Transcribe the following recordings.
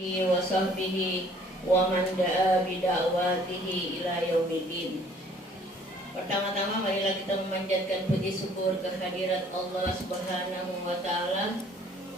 wa sahbihi wa man da'a bida'watihi ila yaumiddin. Pertama-tama marilah kita memanjatkan puji syukur kehadirat Allah Subhanahu wa taala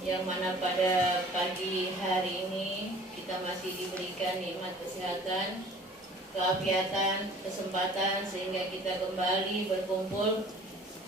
yang mana pada pagi hari ini kita masih diberikan nikmat kesehatan, keafiatan, kesempatan sehingga kita kembali berkumpul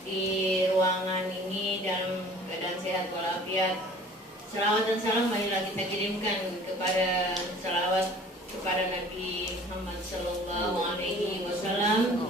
di ruangan ini dalam keadaan sehat walafiat. Salawat dan salam marilah kita kirimkan kepada Nabi Muhammad Sallallahu Alaihi Wasallam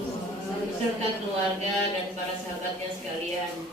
beserta keluarga dan para sahabatnya sekalian.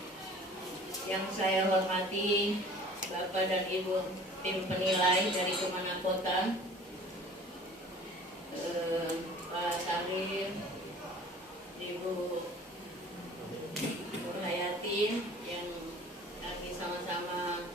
Yang saya hormati Bapak dan Ibu tim penilai dari Kemana Kota, Pak Salim, Ibu Nurhayati yang kami sama-sama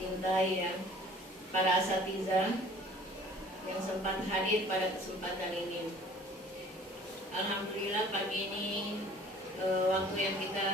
cintai ya, para asatidzah yang sempat hadir pada kesempatan ini. Alhamdulillah pagi ini waktu yang kita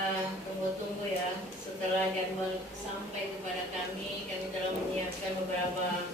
tunggu-tunggu ya, setelah jadwal sampai kepada kami telah menyiapkan beberapa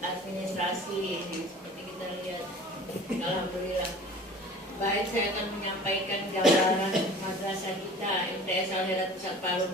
administrasi seperti kita lihat. Alhamdulillah. Baik, saya akan menyampaikan gambaran madrasah kita MTS Al-Herat Pusat Palu.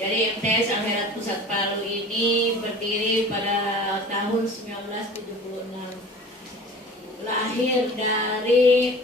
Jadi MTS Al-Herat Pusat Palu ini berdiri pada tahun 1976. Lahir dari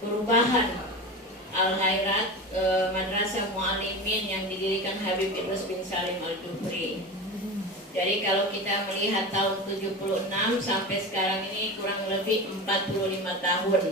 perubahan Al-Khairat, Madrasah Mu'alimin yang didirikan Habib Idrus bin Salim Al-Jufri. Jadi kalau kita melihat tahun 76 sampai sekarang ini kurang lebih 45 tahun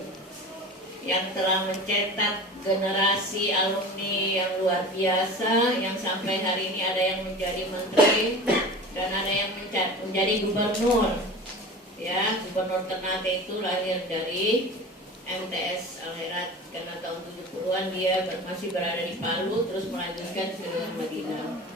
yang telah mencetak generasi alumni yang luar biasa, yang sampai hari ini ada yang menjadi menteri dan ada yang menjadi gubernur. Ya, Gubernur Ternate itu lahir dari MTS Al-Herat karena tahun 70-an dia masih berada di Palu terus melanjutkan ke Madinah.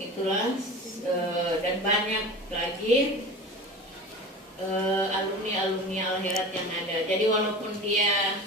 Itulah dan banyak lagi alumni Al-Herat yang ada. Jadi walaupun dia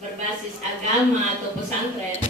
berbasis agama atau pesantren,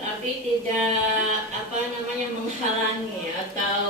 tapi tidak menghalangi atau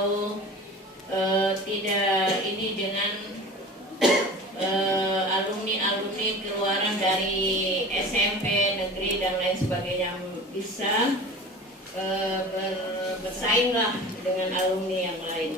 tidak ini dengan alumni keluaran dari SMP negeri dan lain sebagainya bisa bersainglah dengan alumni yang lain.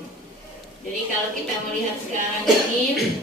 Jadi kalau kita melihat sekarang ini,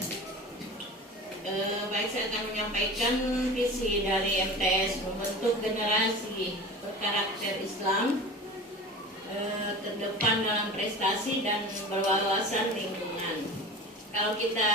baik saya akan menyampaikan visi dari MTS membentuk generasi berkarakter Islam, terdepan dalam prestasi dan berwawasan lingkungan. Kalau kita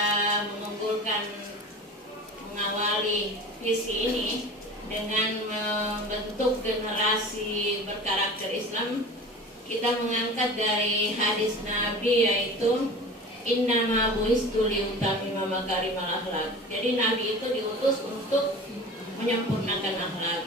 mengawali visi ini dengan membentuk generasi berkarakter Islam, kita mengangkat dari hadis Nabi yaitu innama bu'istu liutamima makarimal akhlak. Jadi Nabi itu diutus untuk menyempurnakan akhlak.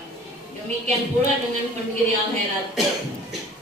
Demikian pula dengan pendiri Al-Herat.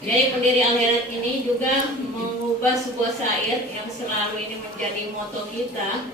Jadi pendiri Al-Herat ini juga mengubah sebuah syair yang selalu ini menjadi moto kita,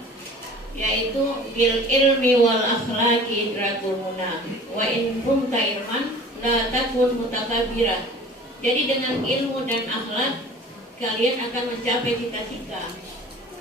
yaitu bil ilmi wal akhlaqi idrakul munah wa in kunta ilman la takun mutakabira. Jadi dengan ilmu dan akhlak kalian akan mencapai cita-cita,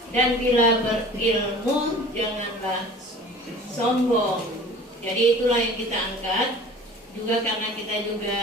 dan bila berilmu janganlah sombong. Jadi itulah yang kita angkat juga karena kita juga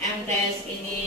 MTS ini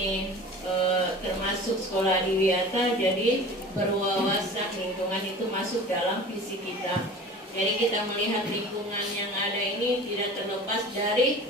termasuk sekolah adiwiyata, jadi berwawasan lingkungan itu masuk dalam visi kita. Jadi kita melihat lingkungan yang ada ini tidak terlepas dari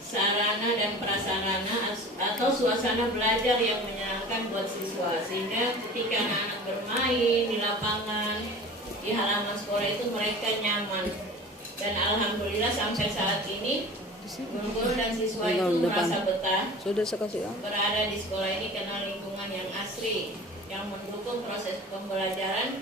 sarana dan prasarana atau suasana belajar yang menyenangkan buat siswa, sehingga ketika anak-anak bermain di lapangan di halaman sekolah itu mereka nyaman. Dan alhamdulillah sampai saat ini guru dan siswa itu merasa betah berada di sekolah ini karena lingkungan yang asri yang mendukung proses pembelajaran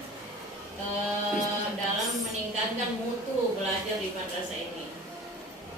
dalam meningkatkan mutu belajar di madrasah ini.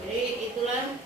Jadi itulah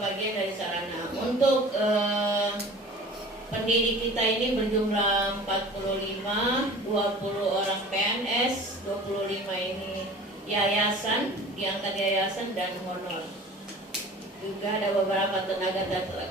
bagian dari sarana. Untuk pendidik kita ini berjumlah 45, 20 orang PNS, 25 ini yayasan, diangkat yayasan dan honor. Juga ada beberapa tenaga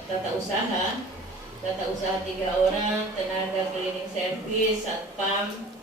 tata usaha tata usaha 3 orang, tenaga cleaning service, satpam,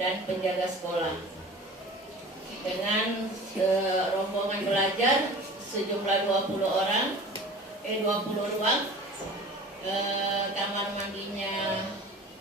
dan penjaga sekolah. Dengan rombongan belajar sejumlah 20 orang, 20 ruang, kamar mandinya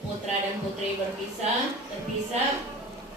putra dan putri terpisah,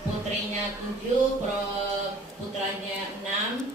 putrinya 7, putranya 6,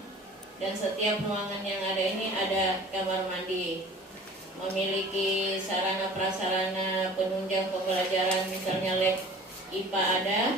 dan setiap ruangan yang ada ini ada kamar mandi. Memiliki sarana prasarana penunjang pembelajaran, misalnya lab IPA ada,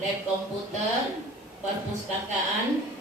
lab komputer, perpustakaan,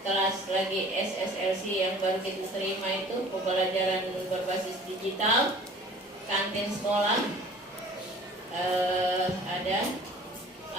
kelas lagi SSLC yang baru kita terima itu pembelajaran berbasis digital, kantin sekolah ada,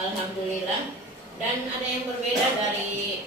alhamdulillah. Dan ada yang berbeda dari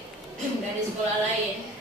sekolah lain.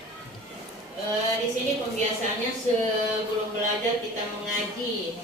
Di sini pembiasaannya sebelum belajar kita mengaji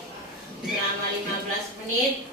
selama 15 menit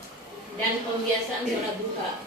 dan pembiasaan sholat duha.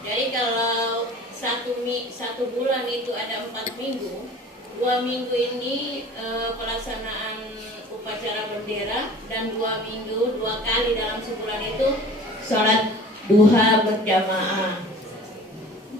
Jadi kalau satu bulan itu ada 4 minggu, 2 minggu ini pelaksanaan upacara bendera, dan 2 minggu 2 kali dalam sebulan itu sholat duha berjamaah.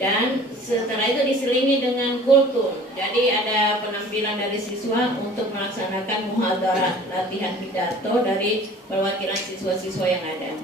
Dan setelah itu diselingi dengan kultum. Jadi ada penampilan dari siswa untuk melaksanakan muhadharah, latihan pidato dari perwakilan siswa-siswa yang ada.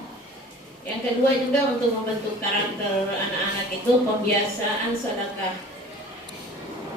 Yang kedua juga untuk membentuk karakter anak-anak itu pembiasaan sedekah.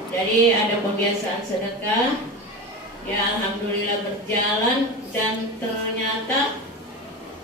Jadi ada pembiasaan sedekah, ya alhamdulillah berjalan, dan ternyata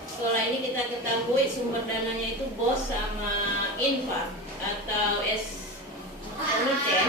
sekolah ini kita ketahui sumber dananya itu BOS sama infak atau komite.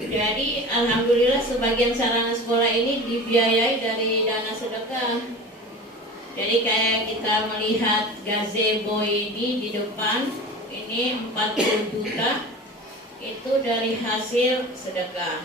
Jadi alhamdulillah sebagian sarana sekolah ini dibiayai dari dana sedekah. Jadi kayak kita melihat gazebo ini di depan, ini 40 juta itu dari hasil sedekah.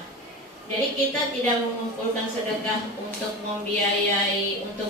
Jadi kita tidak mengumpulkan sedekah untuk membiayai, untuk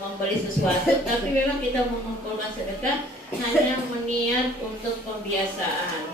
membeli sesuatu, tapi memang kita mengumpulkan sedekah hanya meniat untuk pembiasaan.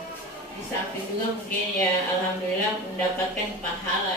Di samping juga mungkin ya alhamdulillah mendapatkan pahala.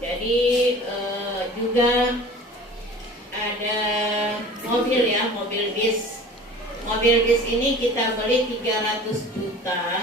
Jadi juga ada mobil ya, mobil bis. Mobil bis ini kita beli 300 juta.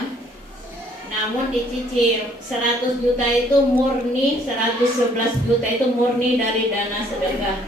Namun dicicil 100 juta itu murni, 111 juta itu murni dari dana sedekah.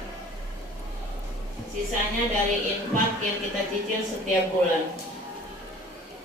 Sisanya dari infak yang kita cicil setiap bulan.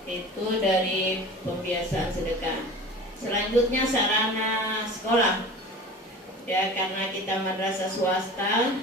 Itu dari pembiasaan sedekah. Selanjutnya sarana sekolah. Ya karena kita madrasah swasta,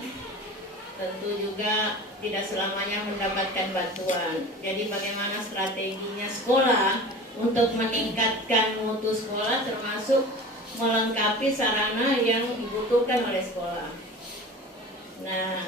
tentu juga tidak selamanya mendapatkan bantuan. Jadi bagaimana strateginya sekolah untuk meningkatkan mutu sekolah, termasuk melengkapi sarana yang dibutuhkan oleh sekolah. Nah,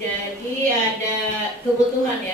jadi ada kebutuhan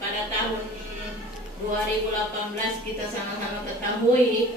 pada tahun 2018 kita sama-sama ketahui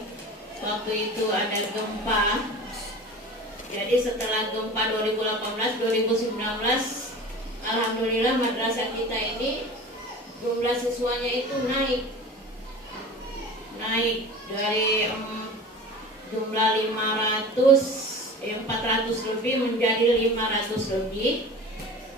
waktu itu ada gempa. Jadi setelah gempa 2018-2019, alhamdulillah madrasah kita ini jumlah siswanya itu naik dari jumlah 400 lebih menjadi 500 lebih.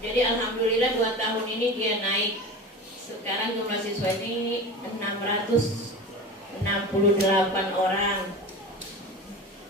Jadi alhamdulillah 2 tahun ini dia naik. Sekarang jumlah siswa ini 668 orang.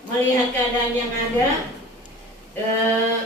Melihat keadaan yang ada,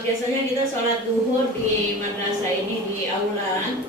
biasanya kita sholat duhur di madrasah ini di aula.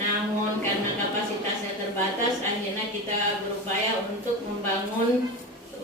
Namun karena kapasitasnya terbatas, akhirnya kita berupaya untuk membangun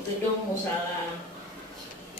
gedung musala.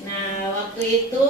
Nah, waktu itu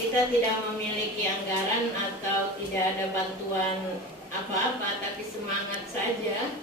kita tidak memiliki anggaran atau tidak ada bantuan apa-apa, tapi semangat saja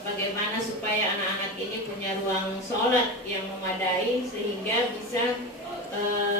bagaimana supaya anak-anak ini punya ruang sholat yang memadai sehingga bisa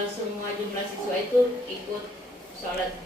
semua jumlah siswa itu ikut sholat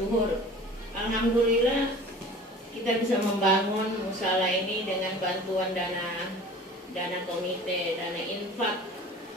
duhur. Alhamdulillah kita bisa membangun musala ini dengan bantuan dana komite, dana infak,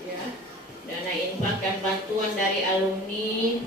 ya, dana infak dan bantuan dari alumni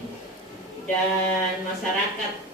dan masyarakat.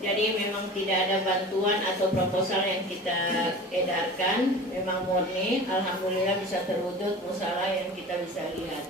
Jadi memang tidak ada bantuan atau proposal yang kita edarkan, memang murni. Alhamdulillah bisa terwujud musala yang kita bisa lihat.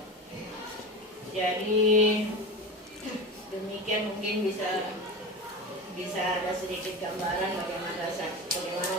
Jadi demikian mungkin bisa ada sedikit gambaran bagaimana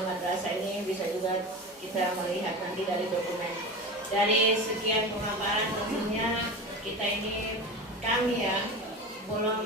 madrasah ini, bisa juga kita melihat nanti dari dokumen. Dari sekian pemaparan tentunya kami belum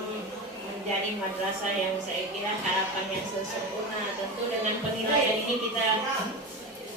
menjadi madrasah yang saya kira harapan yang sempurna. Tentu dengan penilaian ini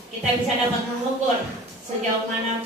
kita bisa dapat mengukur sejauh mana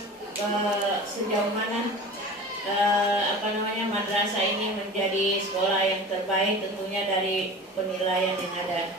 madrasah ini menjadi sekolah yang terbaik, tentunya dari penilaian yang ada.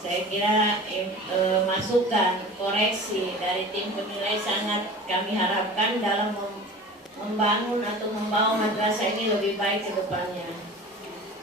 Saya kira masukan, koreksi dari tim penilai sangat kami harapkan dalam membangun atau membawa madrasah ini lebih baik ke depannya.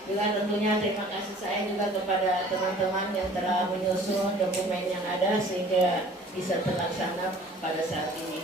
Juga tentunya terima kasih saya juga kepada teman-teman yang telah menyusun dokumen yang ada sehingga bisa terlaksana pada saat ini.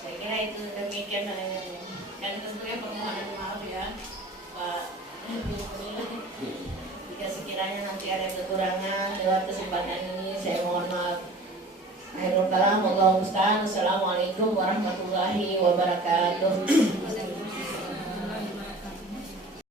Saya kira itu demikian, dan tentunya permohonan maaf ya Pak jika sekiranya nanti ada kekurangan lewat kesempatan ini, saya mohon maaf. Akhirul kalam, Wallahu musta'an. Assalamualaikum warahmatullahi wabarakatuh.